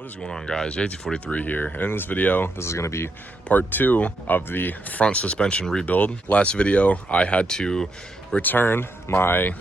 What is going on, guys? JT43 here, and in this video, this is going to be part 2 of the front suspension rebuild. Last video, I had to return the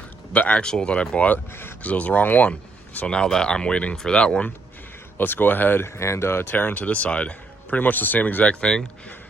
axle that I bought because it was the wrong one. So now that I'm waiting for that one, let's go ahead and tear into this side. Pretty much the same exact thing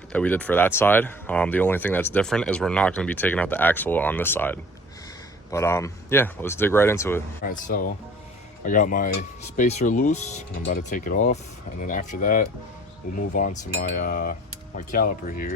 that we did for that side. The only thing that's different is we're not going to be taking out the axle on this side. But yeah, let's dig right into it. All right, so I got my spacer loose. I'm about to take it off, and then after that, we'll move on to my caliper here.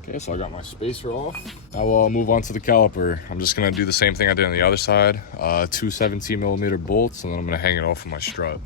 Okay, so I got my spacer off. Now we'll move on to the caliper. I'm just gonna do the same thing I did on the other side. 2 17mm bolts, and then I'm gonna hang it off of my strut.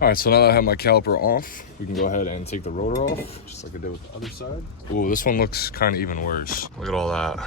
All right, so now that I have my caliper off, we can go ahead and take the rotor off, just like I did with the other side. Ooh, this one looks kind of even worse. Look at all that.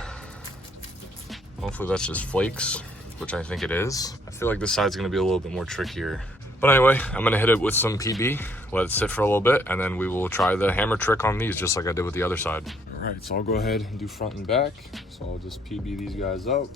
Hopefully that's just flakes, which I think it is. I feel like this side's gonna be a little bit more trickier. But anyway, I'm gonna hit it with some PB, let it sit for a little bit, and then we will try the hammer trick on these, just like I did with the other side. All right, so I'll go ahead and do front and back. So I'll just PB these guys up.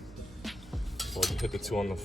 So I'll hit the 2 on the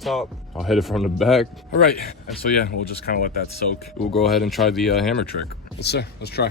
top. I'll hit it from the back. All right, and so yeah, we'll just kind of let that soak. We'll go ahead and try the hammer trick. Let's try.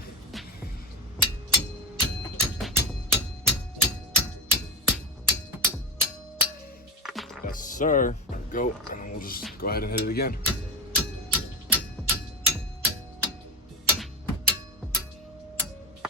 Yes, sir. Go, and then we'll just go ahead and hit it again.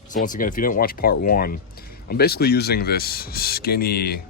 So once again, if you didn't watch part 1, I'm basically using this skinny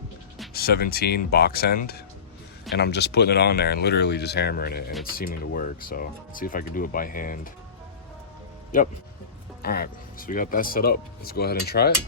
17 box end, and I'm just putting it on there and literally just hammering it, and it's seeming to work. So let's see if I can do it by hand. Yep. All right, so we got that set up. Let's go ahead and try it.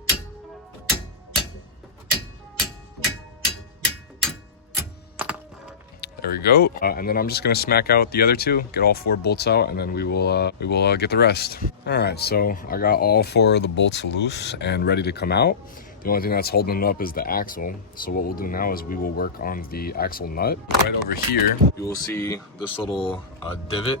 There we go. And then I'm just gonna smack out the other 2, get all 4 bolts out, and then we will get the rest. All right, so I got all 4 of the bolts loose and ready to come out. The only thing that's holding them up is the axle. So what we'll do now is we will work on the axle nut. Right over here, you will see this little divot.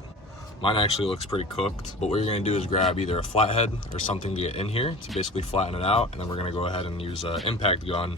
Mine actually looks pretty cooked, but what you're gonna do is grab either a flathead or something to get in here to basically flatten it out, and then we're gonna go ahead and use an impact gun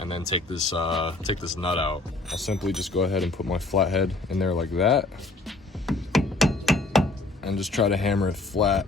and then take this nut out. I'll simply just go ahead and put my flathead in there like that and just try to hammer it flat.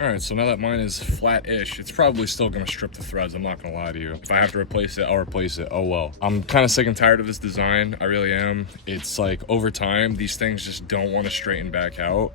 All right, so now that mine is flat-ish, it's probably still gonna strip the threads, I'm not gonna lie to you. If I have to replace it, I'll replace it, oh well. I'm kind of sick and tired of this design, I really am. It's like, over time, these things just don't wanna straighten back out.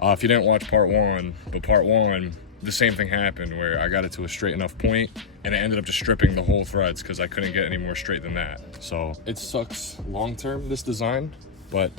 If you didn't watch part 1, but part 1, the same thing happened where I got it to a straight enough point and it ended up just stripping the whole threads because I couldn't get any more straight than that. So it sucks long-term, this design, but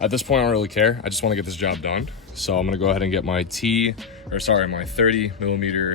at this point, I don't really care. I just want to get this job done. So I'm gonna go ahead and get my 30mm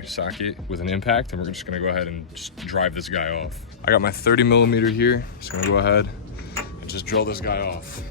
socket with an impact, and we're just gonna go ahead and just drive this guy off. I got my 30mm here. Just gonna go ahead and just drill this guy off.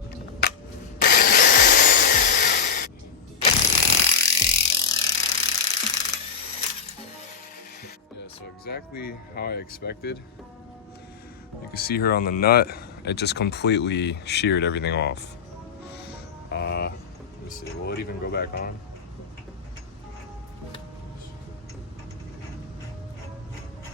Yeah, so exactly how I expected. You can see here on the nut, it just completely sheared everything off. Let me see, will it even go back on?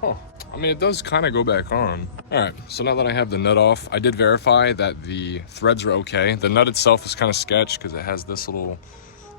Huh, I mean, it does kind of go back on. All right, so now that I have the nut off, I did verify that the threads are okay. The nut itself is kind of sketch because it has this little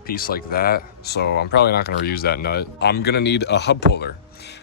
piece like that. So I'm probably not gonna reuse that nut. I'm gonna need a hub puller.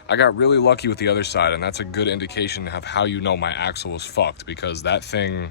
I got really lucky with the other side, and that's a good indication of how you know my axle was fucked, because that thing,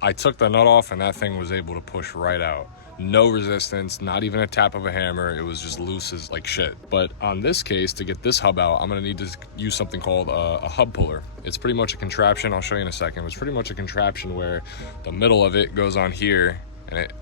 I took the nut off and that thing was able to push right out. No resistance, not even a tap of a hammer. It was just loose as like shit. But on this case, to get this hub out, I'm gonna need to use something called a hub puller. It's pretty much a contraption, I'll show you in a second. It's pretty much a contraption where the middle of it goes on here and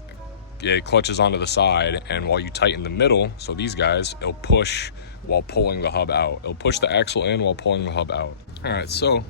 it clutches onto the side, and while you tighten the middle, so these guys, it'll push while pulling the hub out. It'll push the axle in while pulling the hub out. All right, so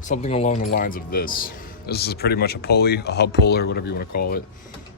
something along the lines of this. This is pretty much a pulley, a hub puller, whatever you want to call it.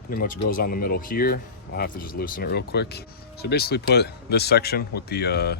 Pretty much goes on the middle here. I'll have to just loosen it real quick. So basically put this section with the,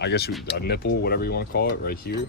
I guess a nipple, whatever you want to call it, right here.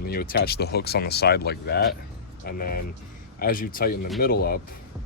and then you attach the hooks on the side like that. And then as you tighten the middle up,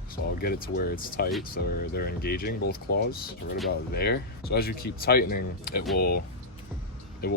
so I'll get it to where it's tight, so they're engaging both claws, so right about there. So as you keep tightening, it will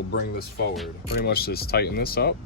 bring this forward. Pretty much just tighten this up.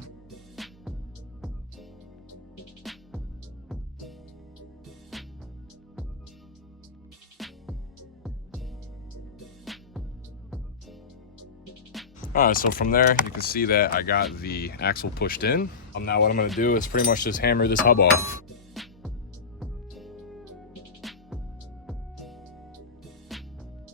All right, so from there, you can see that I got the axle pushed in. Now what I'm gonna do is pretty much just hammer this hub off.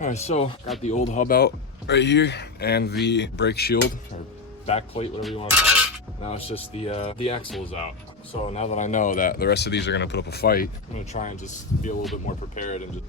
All right, so got the old hub out right here and the brake shield or back plate, whatever you want to call it. Now it's just the axle is out. So now that I know that the rest of these are gonna put up a fight, I'm gonna try and just be a little bit more prepared and just.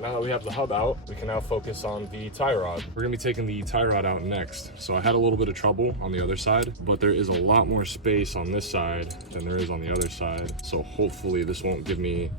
Now that we have the hub out, we can now focus on the tie rod. We're gonna be taking the tie rod out next. So I had a little bit of trouble on the other side, but there is a lot more space on this side than there is on the other side. So hopefully this won't give me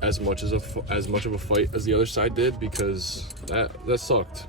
as much of a fight as the other side did, because that sucked.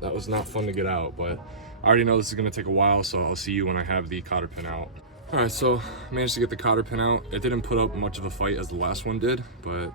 That was not fun to get out, but I already know this is gonna take a while, so I'll see you when I have the cotter pin out. All right, so I managed to get the cotter pin out. It didn't put up much of a fight as the last one did, but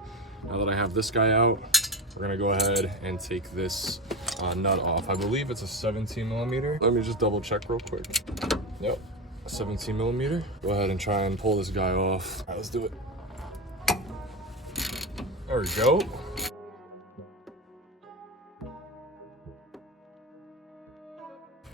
now that I have this guy out, we're gonna go ahead and take this nut off. I believe it's a 17 millimeter. Let me just double check real quick. Yep, 17 millimeter. Go ahead and try and pull this guy off. All right, let's do it. There we go.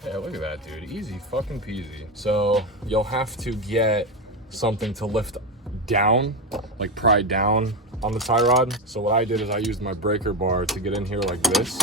Yeah, look at that, dude. Easy fucking peasy. So you'll have to get something to lift down, like pry down on the tie rod. So what I did is I used my breaker bar to get in here like this.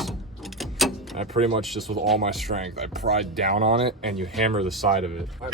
I pretty much just with all my strength, I pried down on it and you hammer the side of it. I'm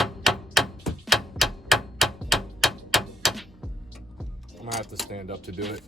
gonna have to stand up to do it.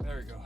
There we go.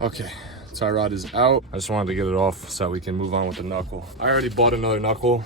Okay. Tie rod is out. I just wanted to get it off so we can move on with the knuckle. I already bought another knuckle.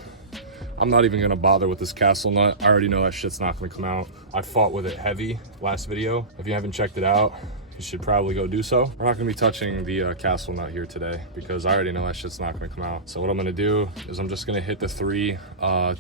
I'm not even gonna bother with this castle nut. I already know that shit's not gonna come out. I fought with it heavy last video. If you haven't checked it out, you should probably go do so. We're not gonna be touching the castle nut here today because I already know that shit's not gonna come out. So what I'm gonna do is I'm just gonna hit the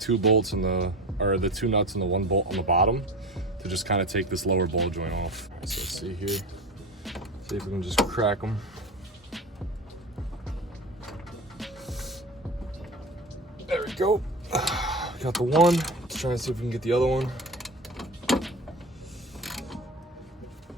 two bolts in the two nuts and the one bolt on the bottom to just kind of take this lower ball joint off. All right, so let's see here. See if we can just crack them. There we go. Got the one. Let's try and see if we can get the other one.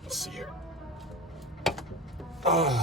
Let's see here.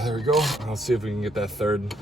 There we go. Let's see if we can get that third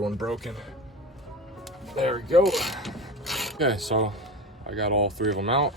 one broken. There we go. Okay, so I got all three of them out.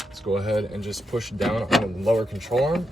Let's go ahead and just push down on the lower control arm,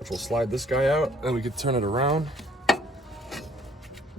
which will slide this guy out. Then we can turn it around. And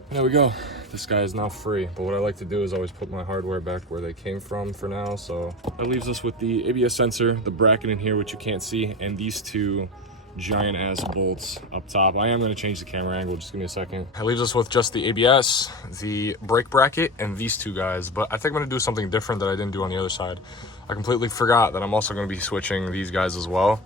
there we go. This guy is now free, but what I like to do is always put my hardware back where they came from for now. So that leaves us with the ABS sensor, the bracket in here, which you can't see, and these two giant ass bolts up top. I am going to change the camera angle, just give me a second. That leaves us with just the ABS, the brake bracket, and these two guys, but I think I'm going to do something different that I didn't do on the other side. I completely forgot that I'm also going to be switching these guys as well.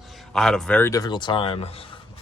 I had a very difficult time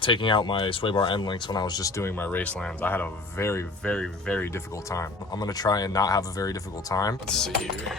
taking out my sway bar end links when I was just doing my race lands. I had a very, very, very difficult time. I'm gonna try and not have a very difficult time. Let's see here.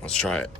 Let's try it.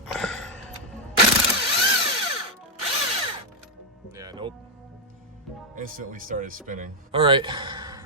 Yeah, nope. Instantly started spinning. All right,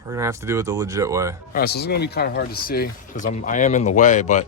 we're gonna have to do it the legit way. All right, so this is gonna be kind of hard to see because I am in the way, but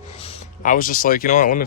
I was just like, you know what, let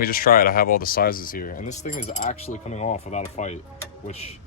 me just try it. I have all the sizes here. And this thing is actually coming off without a fight, which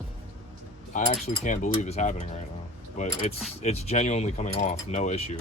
I actually can't believe is happening right now. But it's genuinely coming off, no issue.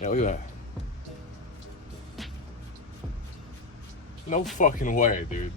Yeah, look at that. No fucking way, dude.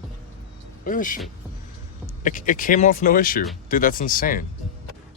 Look at this shit. It came off no issue. Dude, that's insane.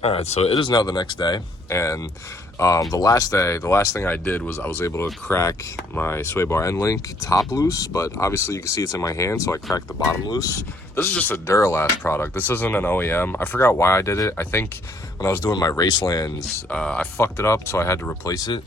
All right, so it is now the next day, and the last thing I did was I was able to crack my sway bar end link top loose, but obviously you can see it's in my hand, so I cracked the bottom loose. This is just a Duralast product. This isn't an OEM. I forgot why I did it. I think when I was doing my race lands, I fucked it up, so I had to replace it.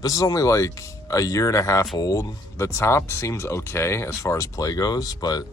This is only like a year and a half old. The top seems okay as far as play goes, but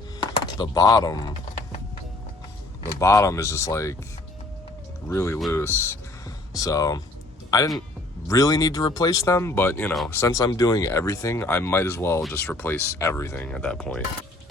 the bottom is just like really loose. So I didn't really need to replace them, but you know, since I'm doing everything, I might as well just replace everything at that point.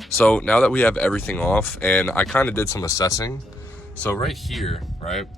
So now that we have everything off, and I kind of did some assessing. So right here, right,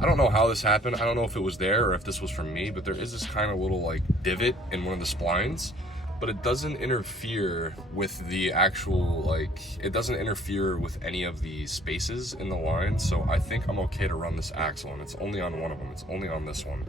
I don't know how this happened. I don't know if it was there or if this was from me, but there is this kind of little like divot in one of the splines, but it doesn't interfere with the actual, like, it doesn't interfere with any of the spaces in the line. So I think I'm okay to run this axle, and it's only on one of them. It's only on this one.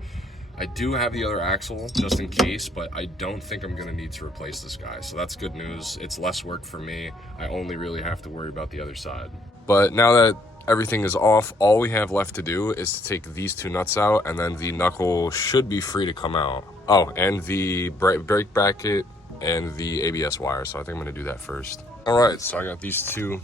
I do have the other axle just in case, but I don't think I'm gonna need to replace this guy. So that's good news. It's less work for me. I only really have to worry about the other side. But now that everything is off, all we have left to do is to take these two nuts out, and then the knuckle should be free to come out. Oh, and the brake bracket and the ABS wire. So I think I'm gonna do that first. All right, so I got these two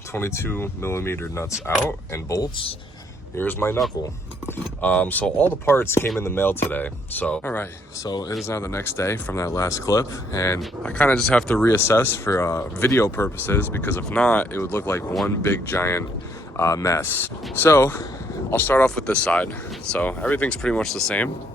22mm nuts out and bolts. Here's my knuckle. So all the parts came in the mail today. So, all right, so it is now the next day from that last clip, and I kind of just have to reassess for video purposes, because if not, it would look like one big giant mess. So I'll start off with this side. So everything's pretty much the same.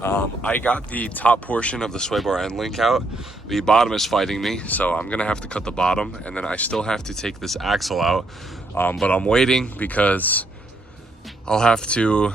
I got the top portion of the sway bar end link out. The bottom is fighting me, so I'm gonna have to cut the bottom, and then I still have to take this axle out. But I'm waiting because I'll have to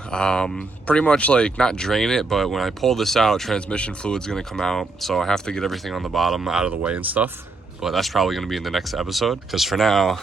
pretty much like not drain it, but when I pull this out, transmission fluid's gonna come out. So I have to get everything on the bottom out of the way and stuff. But that's probably gonna be in the next episode, because for now,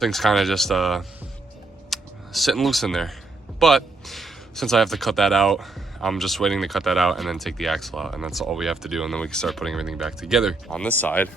things kind of just sitting loose in there. But since I have to cut that out, I'm just waiting to cut that out and then take the axle out, and that's all we have to do, and then we can start putting everything back together. On this side,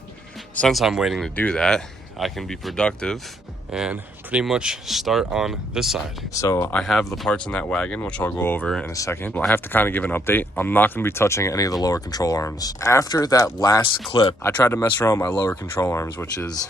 since I'm waiting to do that, I can be productive and pretty much start on this side. So I have the parts in that wagon, which I'll go over in a second. I have to kind of give an update. I'm not gonna be touching any of the lower control arms. After that last clip, I tried to mess around with my lower control arms, which is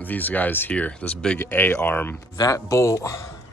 these guys here, this big A arm. That bolt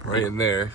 right in there,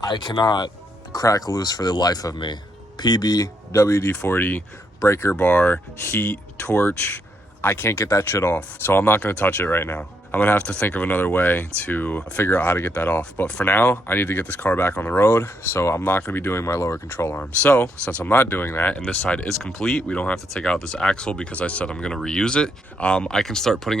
I cannot crack loose for the life of me. PB, WD-40, breaker bar, heat, torch, I can't get that shit off. So I'm not gonna touch it right now. I'm gonna have to think of another way to figure out how to get that off. But for now, I need to get this car back on the road, so I'm not gonna be doing my lower control arm. So since I'm not doing that, and this side is complete, we don't have to take out this axle because I said I'm gonna reuse it, I can start putting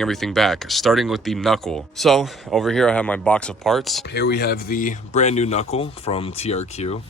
everything back, starting with the knuckle. So over here I have my box of parts. Here we have the brand new knuckle from TRQ.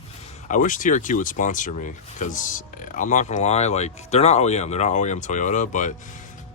I wish TRQ would sponsor me, because I'm not gonna lie, like, they're not OEM Toyota, but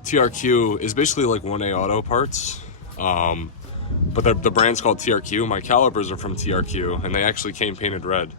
TRQ is basically like 1A Auto parts, but the brand's called TRQ. My calipers are from TRQ, and they actually came painted red.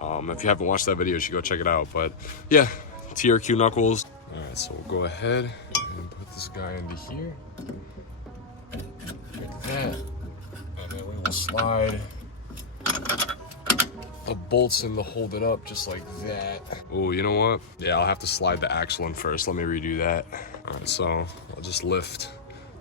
If you haven't watched that video, you should go check it out. But yeah, TRQ knuckles. All right, so we'll go ahead and put this guy into here, like that, and then we will slide the bolts in to hold it up just like that. Oh, you know what? Yeah, I'll have to slide the axle in first. Let me redo that. All right, so I'll just lift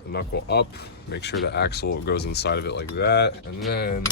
the knuckle up, make sure the axle goes inside of it like that, and then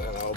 I'll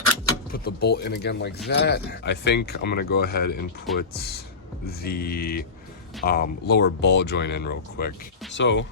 put the bolt in again like that. I think I'm gonna go ahead and put the lower ball joint in real quick. So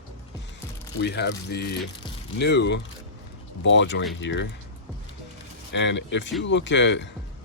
we have the new ball joint here, and if you look at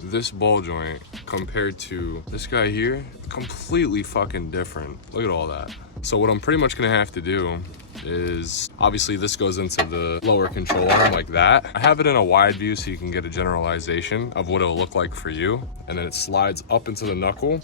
this ball joint compared to this guy here, completely fucking different. Look at all that. So what I'm pretty much gonna have to do is, obviously this goes into the lower control arm like that. I have it in a wide view so you can get a generalization of what it'll look like for you, and then it slides up into the knuckle,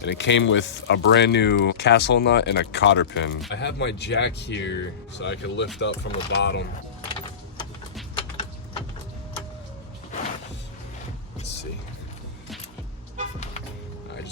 and it came with a brand new castle nut and a cotter pin. I have my jack here so I can lift up from the bottom.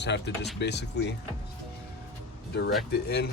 Have to just basically direct it into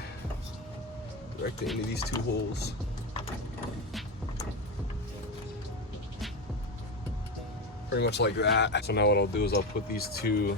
these two holes. pretty much like that. So now what I'll do is I'll put these two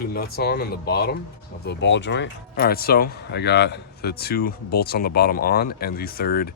nuts on in the bottom of the ball joint. All right, so I got the 2 bolts on the bottom on and the 3rd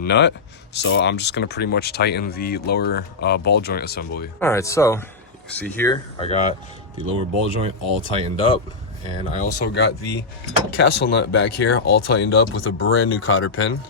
nut. So I'm just gonna pretty much tighten the lower ball joint assembly. All right, so you can see here, I got the lower ball joint all tightened up. And I also got the castle nut back here all tightened up with a brand new cotter pin.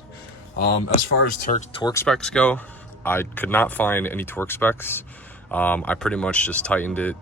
As far as torque specs go, I could not find any torque specs. I pretty much just tightened it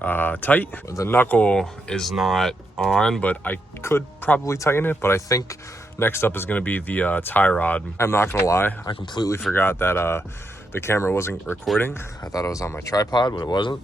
tight. The knuckle is not on, but I could probably tighten it, but I think next up is gonna be the tie rod. I'm not gonna lie, I completely forgot that the camera wasn't recording. I thought it was on my tripod, but it wasn't.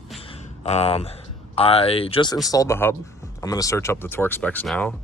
I just installed the hub. I'm gonna search up the torque specs now.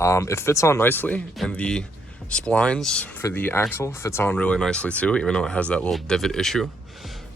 It fits on nicely, and the splines for the axle fits on really nicely too, even though it has that little divot issue.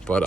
But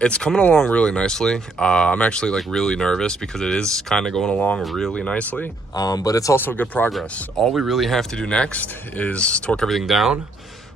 it's coming along really nicely. I'm actually like really nervous because it is kind of going along really nicely, but it's also good progress. All we really have to do next is torque everything down.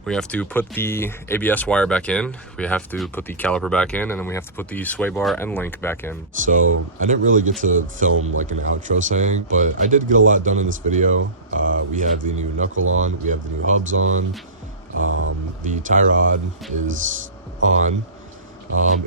We have to put the ABS wire back in, we have to put the caliper back in, and then we have to put the sway bar and link back in. So I didn't really get to film like an outro saying, but I did get a lot done in this video. We have the new knuckle on, we have the new hubs on, the tie rod is on.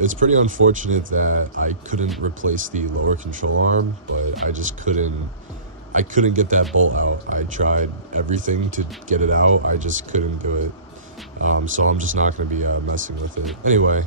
It's pretty unfortunate that I couldn't replace the lower control arm, but I just couldn't get that bolt out. I tried everything to get it out, I just couldn't do it. So I'm just not going to be messing with it. Anyway,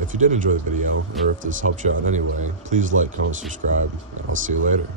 if you did enjoy the video, or if this helped you out in any way, please like, comment, subscribe, and I'll see you later.